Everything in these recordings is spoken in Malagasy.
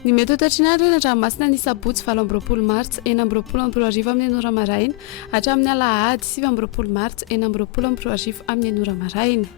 Ny mety ho tratrinandro eny an-dranomasina ny sabotsy 20 martsa 4:20 amin'ny anora maraina hatramin'ny alahady 7 martsa 4:20 amin'ny anora maraina.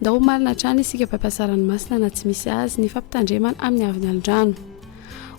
Ndao marina trano isika mpampiasa ranomasina na tsy misy azy ny fampitandremana amin'ny aviny alin-drano.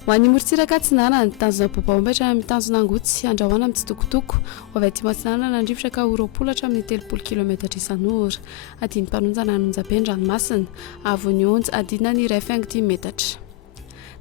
Ho an'ny morontsiraka atsinana ny tanjona bobaomby hatrany amin'ny tanjona angotsy andrahoana amin'ny tsitokotoko ho avy aty matsinana nandrivotra ka ho 20 hatramin'ny 30 kilometatra isan'ora. Adiny mpanonjana anonjabe ny ranomasina avony onjy adina ny 1,5 metatra.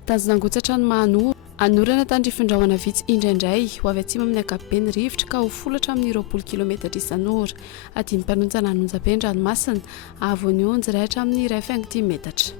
Tanjona angotsy hatrany mahanora anorana tandrifindrahoana vitsy indraindray ho avy atsimo amin'ny ankapobeny rivotra ka ho 10 hatramin'ny 20 kilometatra isan'ora. Adiny mpanonjana anonjabe ny ranomasina avony onjy 1 hatramin'ny 1,5 metatra.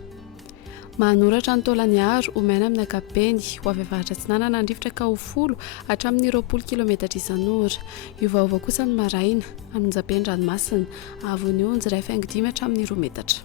Mahanoratra ny taolany aro omaina amin'ny ankapobeny ho avy avaratra atsinana nandrivotra ka ho 10 hatramin'ny 20 kilometatra isan'ora. Iovaova kosa ny maraina anonjabe ny ranomasina avony onjy 1,5 hatramin'ny 2 metatra.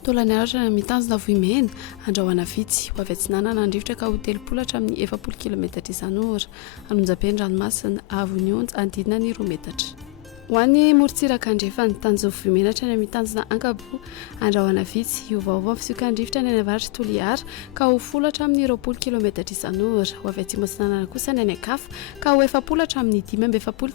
Taolany aro hatrany amin'ny tanjona vohimena andrahoana vitsy ho avy atsinana nandrivotra ka ho 30 hatramin'ny 40 kilometatra isan'ora. Anonjabe ny ranomasina avony onjy andidina ny 2 metatra. Ho an'ny morontsiraka andrefa ny tanjona vohimena hatrany amin'ny tanjona ankabo andrahoana vitsy iovaova fisioka andrivotra ny any avaratra Toliara ka ho 10 hatramin'ny 20 kilometatra isan'ora. Ho avy atsimo atsinana kosa ny any ankafa ka ho 40 hatramin'ny 10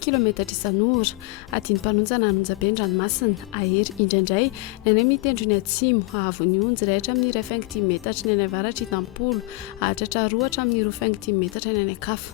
kilometatra isan'ora. Adiny mpanonjana anonjabe ny ranomasina ahery indraindray ny any mitendry ny atsimo avony onjy 1 hatramin'ny 1,5 metatra ny any avaratra Itampolo hahatratra 2 hatramin'ny 2,5 metatra ny any ankafa.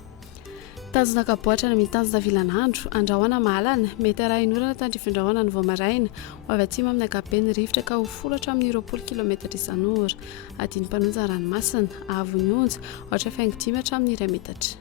Tanjona kaboatra amin'ny tanjona vilanandro andrahoana mahalana mety arahin'orana tandrifindrahoana ny voamaraina ho avy atsimo amin'ny ankapobeny rivotra ka ho 10 hatramin'ny 20 kilometatra isan'ora. Adiny mpanonjana ranomasina avony onjy 1,5 hatramin'ny 2 metatra.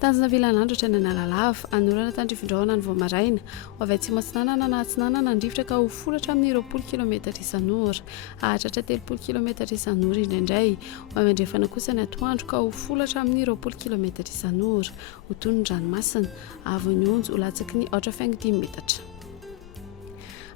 Tanjona vilanandro hatrany any alalava anorana tandrifindrahoana ny voamaraina ho avy atsimo atsinana na atsinana nandrivotra ka ho 10 hatramin'ny 20 kilometatra isan'ora hahatratra 30 kilometatra isan'ora indraindray. Ho avy andrefana kosa ny atoandro ka ho 10 hatramin'ny 20 kilometatra isan'ora. Ho toy ny ranomasina avony onjy ho latsaky ny 1,5 metatra.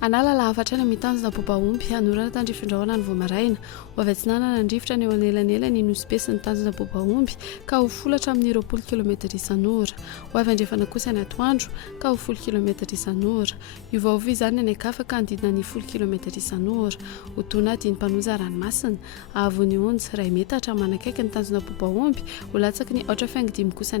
Anala lava hatrany amin'ny tanjona bobaomby anorana tandrifindrahoana ny voamaraina ho avy atsinana nandrivotra ny eo anelanelany ny nosy be sy ny tanjona bobaomby ka ho 10 hatramin'ny 20 kilometatra isan'ora. Ho avy andrefana kosa ny atoandro ka ho 10 kilometatra isan'ora. Iovaova izany ny ankafa ka andidina ny 10 kilometatra isan'ora. Ho toy ny adiny mpanonja ranomasina avony onjy 2 metatra manakaiky ny tanjona bobaomby ho latsaky ny 1,5 kosa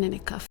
ny ankafa.